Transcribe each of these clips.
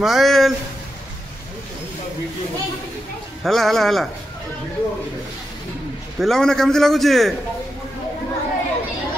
smile हला हला हला पिला माने केमती लगुच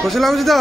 खुशी लगुच तो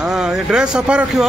हाँ ये ड्रेस सफा रखियो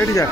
एटी जा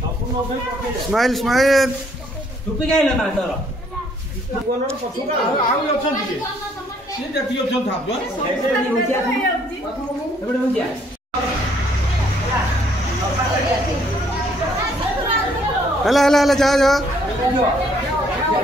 स्माइल स्माइल टुपी गाइल ना तोर कोनर पछुका आउ अछन दिके से जति अछन थाप एबे मुजिया हला हला हला जा जा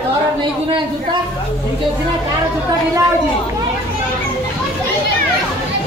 तोर नहीं गुना जूता ठीक है ना तार जूता ढीला हो जी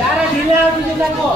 यार ढीला हो जूता को